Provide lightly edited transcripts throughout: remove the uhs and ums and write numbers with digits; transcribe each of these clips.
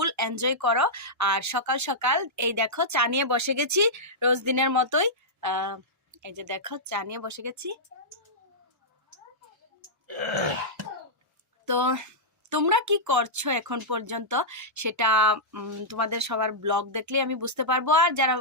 Full enjoy করো। আর সকাল সকাল এই দেখো চা নিয়ে বসে গেছি রোজ দিনের মতোই। এই যে দেখো চা নিয়ে বসে গেছি। তো তোমরা কি করছো এখন পর্যন্ত সেটা তোমাদের সবার ব্লগ দেখলে আমি বুঝতে পারবো। আর যারা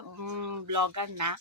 ব্লগার না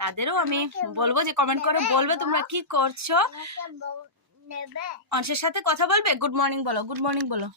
তাদেরও আমি বলবো যে কমেন্ট করে বলবে তোমরা কি করছো। অংশের সাথে কথা বলবে। গুড মর্নিং বলো, গুড মর্নিং বলো।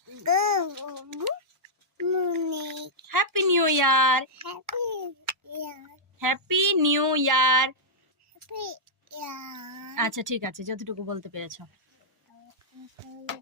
Happy new year, happy new year. আচ্ছা ঠিক আছে, যতটুকু বলতে পেরেছো।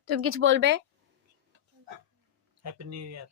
তুমি কিছু বলবে? হ্যাপি নিউ ইয়ার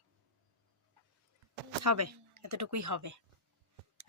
হবে, এতটুকুই হবে,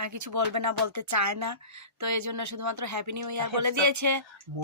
আর কিছু বলবে না, বলতে চায় না, তো এই জন্য শুধুমাত্র হ্যাপি নিউ ইয়ার বলে দিয়েছে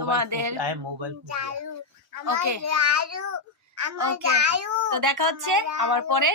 তোমাদের। ওকে ওকে, তো দেখা হচ্ছে আবার পরে।